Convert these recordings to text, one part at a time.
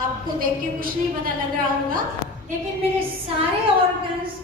आपको देख के कुछ नहीं पता लग रहा होगा, लेकिन मेरे सारे ऑर्गन्स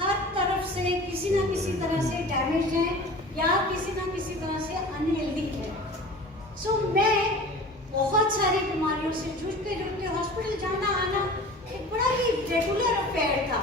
हर तरफ से किसी ना किसी तरह से डैमेज हैं या किसी ना किसी तरह से अनहेल्दी है। सो मैं बहुत सारी बीमारियों से जूझते हॉस्पिटल जाना आना एक बड़ा ही रेगुलर अफेयर था।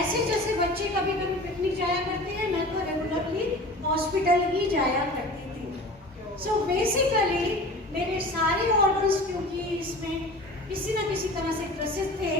ऐसे जैसे बच्चे कभी कभी पिकनिक जाया करते हैं, मैं तो रेगुलरली हॉस्पिटल ही जाया करती थी। सो बेसिकली मेरे सारे ऑर्गन्स क्योंकि इसमें किसी ना किसी तरह से ग्रसित थे,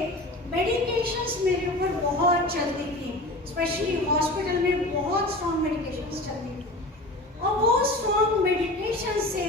मेडिकेशंस मेरे ऊपर बहुत चलती थी, स्पेशली हॉस्पिटल में बहुत स्ट्रॉन्ग मेडिकेशंस चलती थी। और वो स्ट्रॉन्ग मेडिकेशन से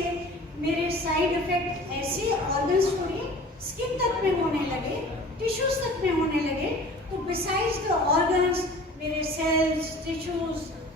मेरे साइड इफेक्ट ऐसे ऑर्गन्स हुए, स्किन तक में होने लगे, टिश्यूज तक में होने लगे। तो बिसाइड्स द ऑर्गन्स मेरे सेल्स, टिश्यूज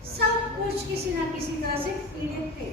सब कुछ किसी ना किसी तरह से पीड़ित थे।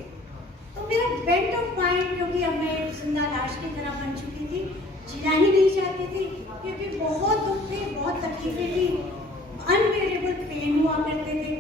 तो मेरा बेड ऑफ माइंड, क्योंकि अब मैं जिंदा लाश की तरह बन चुकी थी, जीना ही नहीं चाहती थी, क्योंकि बहुत दुख थे, बहुत तकलीफें थी, अनबेरेबल पेन हुआ करते थे।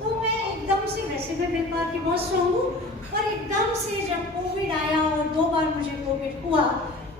तो मैं एकदम से, वैसे मैं व्यापार की बहुत स्ट्रॉन्ग हूँ, पर एकदम से जब कोविड आया और 2 बार मुझे कोविड हुआ,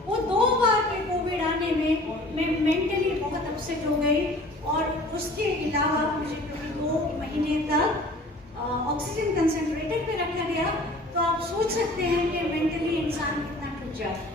वो 2 बार के कोविड आने में मैं मेंटली बहुत अपसेट हो गई। और उसके अलावा मुझे क्योंकि 2 महीने तक ऑक्सीजन कंसंट्रेटर पे रखा गया, तो आप सोच सकते हैं कि मेंटली इंसान कितना टूट जाता है।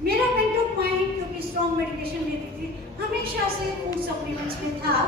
मेरा मेंट ऑफ माइंड, क्योंकि स्ट्रॉन्ग मेडिकेशन लेती थी, हमेशा से फूड सप्लीमेंट्स में था,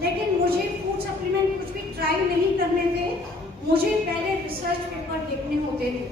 लेकिन मुझे फूड सप्लीमेंट कुछ भी ट्राई नहीं करने थे। मुझे पहले रिसर्च पेपर देखने होते थे।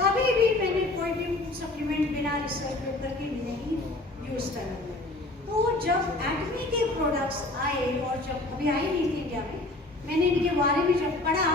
कभी भी मैंने कोई भी फूड सप्लीमेंट बिना रिसर्च पेपर के नहीं यूज करा। तो जब एटमी के प्रोडक्ट्स आए, और जब कभी आए नहीं थे इंडिया में, मैंने इनके बारे में जब पढ़ा,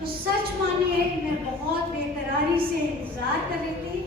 तो सच मानिए मैं बहुत बेकरारी से इंतजार कर रही थी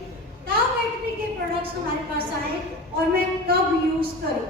कब एटमी के प्रोडक्ट्स हमारे पास आए और मैं कब यूज करूं।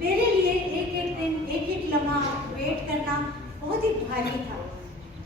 मेरे लिए एक एक दिन, एक एक लम्हा वेट करना बहुत ही भारी था।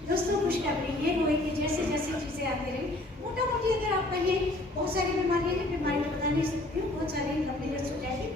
दोस्तों, खुशखबरी ये हुई कि जैसे जैसे चीज़ें आती रही, मोटा मोटी अगर आप कहें, बहुत सारी बीमारियाँ हैं, बीमारी बता नहीं सकती हूँ, बहुत सारी लंबी लिस्ट हो जाएगी।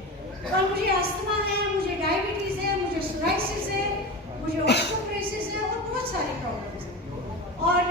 और मुझे अस्थमा है, मुझे डायबिटीज़ है, मुझे सोराइसिस है, मुझे ऑस्टियोपोरोसिस है, और बहुत सारी प्रॉब्लम्स हैं। और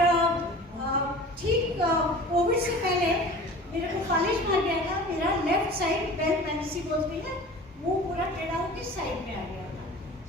ठीक कोविड से पहले मेरे को कॉलेज मार गया था। मेरा लेफ्ट साइड, बेल पेनिसी बोलती है, मुंह पूरा टेढ़ा होकर साइड में आ गया था।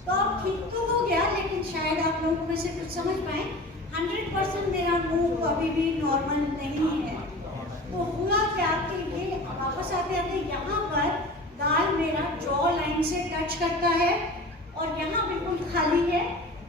तो अब ठीक तो हो गया, लेकिन शायद आप लोगों में से कुछ समझ पाए, 100% मेरा मुंह अभी भी नॉर्मल नहीं है। तो हुआ क्या कि ये वापस आते आते यहाँ पर गाल मेरा जॉ लाइन से टच करता है, और यहाँ बिल्कुल खाली है।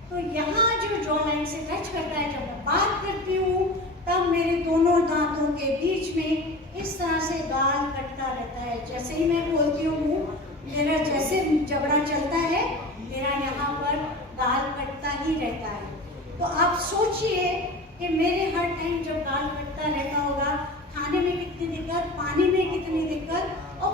तो यहाँ जो जॉ लाइन से टच करता है, जब मैं बात करती हूँ, तब मेरे दोनों दांतों के बीच में इस तरह से गाल कटता रहता है। जैसे ही मैं बोलती हूँ, मेरा जैसे जबड़ा चलता है, मेरा यहाँ पर गाल कटता ही रहता है। तो आप सोचिए कि मेरे हर टाइम जब गाल कटता रहता होगा, खाने में कितनी दिक्कत, पानी में कितनी दिक्कत, और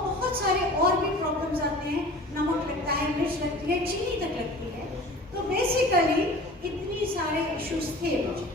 बहुत सारे और भी प्रॉब्लम्स आते हैं। नमक लगता है, मिर्च लगती है, चीनी तक लगती है। तो बेसिकली इतनी सारे इश्यूज थे मुझे।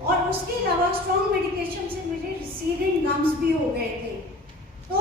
और उसके अलावा स्ट्रॉन्ग मेडिकेशन से मुझे रिसीविंग गम्स भी हो गए थे। तो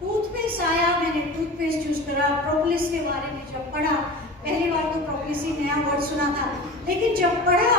टूथपेस्ट आया, मैंने टूथपेस्ट यूज करा। प्रोपोलिस के बारे में जब पढ़ा, पहली बार तो प्रोपोलिस ही नया वर्ड सुना था, लेकिन जब पढ़ा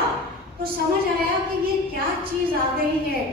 तो समझ आया कि ये क्या चीज़ आ गई है।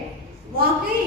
वाकई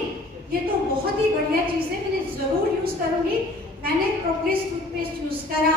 ये तो बहुत ही बढ़िया चीज़ है, मैंने ज़रूर यूज़ करूँगी। मैंने प्रोपोलिस टूथपेस्ट यूज़ करा,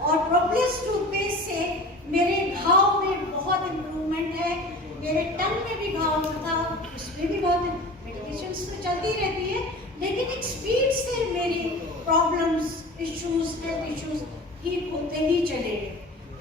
और प्रोपोलिस टूथपेस्ट से मेरे घाव में बहुत इम्प्रूवमेंट है। मेरे टंग में भी घाव था, उसमें भी बहुत, मेडिकेशंस तो चलती रहती है, लेकिन एक स्पीड से मेरी प्रॉब्लम्स, इश्यूज, हेल्थ इश्यूज ठीक होते ही चले गए।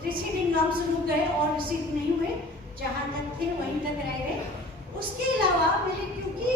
रिसीविंग गम्स रुक गए और रिसीव नहीं हुए, जहाँ तक थे वहीं तक रह गए। उसके अलावा मेरे, क्योंकि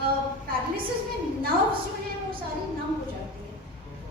पैरालिसिस में नर्व्स जो है वो सारी नम हो जाती है,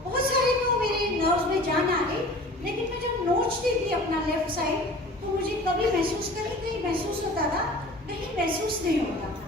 बहुत सारे तो मेरे नर्व्स में जान आ गई। लेकिन मैं जब नोचती थी अपना लेफ्ट साइड, तो मुझे कभी महसूस, कहीं महसूस होता था, कहीं महसूस नहीं होता था।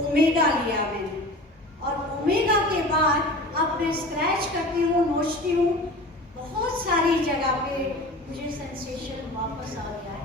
ओमेगा लिया मैंने, और ओमेगा के बाद अब मैं स्क्रैच करती हूँ, नोचती हूँ, बहुत सारी जगह पे मुझे सेंसेशन वापस आ गया है।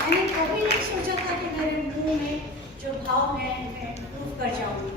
मैंने कभी नहीं सोचा था कि मेरे मुंह में जो घाव है मैं इम्प्रूव कर जाऊंगी।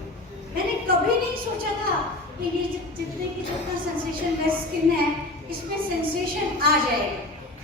मैंने कभी नहीं सोचा था कि ये जितने की जितना सेंसेशन लेस स्किन है, इसमें सेंसेशन आ जाएगा।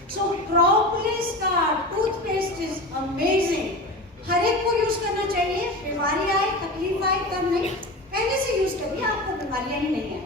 सो प्रोपोलिस का टूथपेस्ट इज अमेजिंग। हर एक को यूज करना चाहिए, बीमारी आए तकलीफ आए तब नहीं, पहले से यूज करिए, आपको बीमारियां ही नहीं है।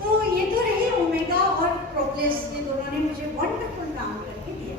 तो ये तो रही ओमेगा और प्रोग्रेस, ये दोनों ने मुझे वंडरफुल काम करके दिया।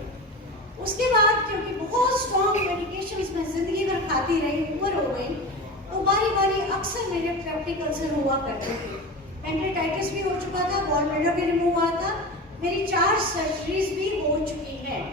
उसके बाद क्योंकि बहुत स्ट्रॉन्ग मेडिकेशंस मैं जिंदगी भर खाती रही, उम्र हो गई, तो बारी बारी अक्सर मेरे पेप्टिक अल्सर हुआ करते थे। पेंक्रेटाइटिस भी हो चुका था, गॉल ब्लैडर भी रिमूव हुआ था, मेरी 4 सर्जरीज भी हो चुकी है।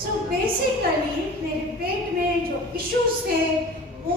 सो बेसिकली मेरे पेट में जो इश्यूज थे वो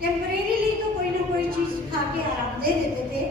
टेम्परेरीली तो कोई ना कोई चीज खा के आराम दे देते थे,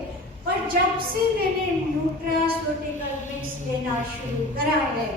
पर जब से मैंने न्यूट्रास्यूटिकल मिक्स लेना शुरू करा है,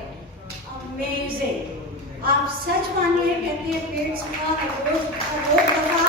अमेजिंग, आप सच मानिए, कहते हैं पेट सूखा रोज दफा,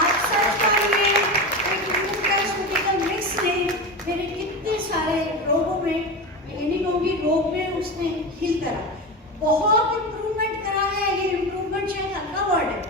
आप सच मानिए न्यूट्रास्यूटिकल मिक्स ने मेरे कितने सारे रोगों में, मैं ये नहीं कहूँगी रोग में, उसने हील करा, बहुत इम्प्रूवमेंट करा है। ये इम्प्रूवमेंट शायद हल्का वर्ड है,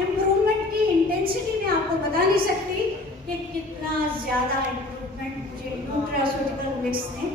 इम्प्रूवमेंट की इंटेंसिटी मैं आपको बता नहीं सकती कि कितना ज्यादा इम्प्रूवमेंट मुझे न्यूट्रास्यूटिकल मिक्स ने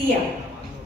दिया।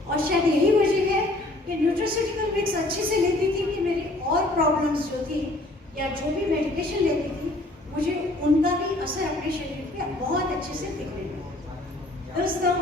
और शायद यही वजह है कि न्यूट्रास्यूटिकल मिक्स अच्छे से लेती थी कि मेरी और प्रॉब्लम्स जो थी या जो भी मेडिकेशन लेती थी, मुझे उनका भी असर अपने शरीर पे बहुत अच्छे से दिखने लगा। दोस्तों,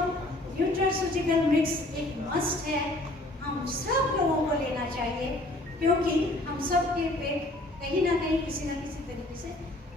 न्यूट्रास्यूटिकल मिक्स एक मस्ट है, हम सब लोगों को लेना चाहिए, क्योंकि हम सब के पेट कहीं ना कहीं किसी ना किसी तरीके से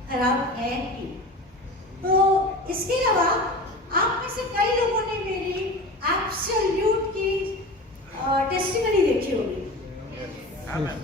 खराब है ही। तो इसके अलावा आप में से कई लोगों ने मेरी एब्सोल्यूट की टेस्टिमनी देखी होगी,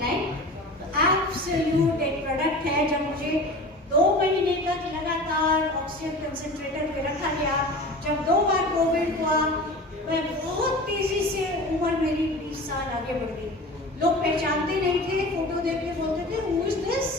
राइट? एब्सोल्यूट एक प्रोडक्ट है, जब मुझे 2 महीने तक लगातार ऑक्सीजन कंसंट्रेटर पे रखा गया, जब 2 बार कोविड हुआ, मैं बहुत तेजी से उम्र मेरी 20 साल आगे बढ़ गई। लोग पहचानते नहीं थे, फोटो देख के बोलते थे हु इज दिस,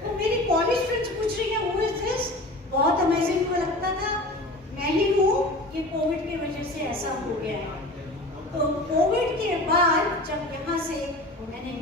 तो मेरी कॉलेज फ्रेंड्स पूछ रही हैं हु इज दिस, बहुत अमेजिंग को लगता था, मैं ही हूँ, ये कोविड की वजह से ऐसा हो गया है। तो कोविड के बाद जब यहाँ से मैंने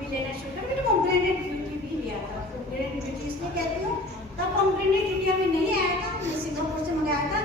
भी लेना शुरू किया, मैंने पोमेग्रेनेट ब्यूटी भी लिया था। पोमेग्रेनेट ब्यूटी इसलिए कहती हूँ, तब पोमेग्रेनेट इंडिया में नहीं आया था, मैं सिंगापुर से मंगाया था,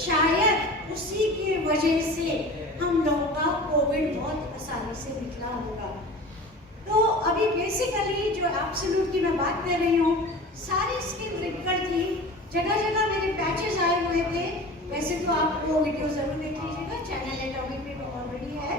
शायद उसी की वजह से हम लोगों का कोविड बहुत आसानी से निकला होगा। तो अभी बेसिकली जो एब्सोल्यूट की मैं बात कर रही हूँ, सारी स्किन रिकवर थी, जगह जगह मेरे पैचेस आए हुए थे। वैसे तो आप वो वीडियो जरूर देख लीजिएगा, चैनल एटॉमी पे ऑलरेडी है,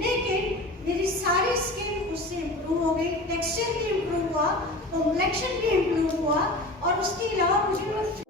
लेकिन मेरी सारी स्किन उससे इम्प्रूव हो गई, टेक्सचर भी इम्प्रूव हुआ, कॉम्प्लेक्शन भी इम्प्रूव हुआ, और उसके अलावा मुझे वो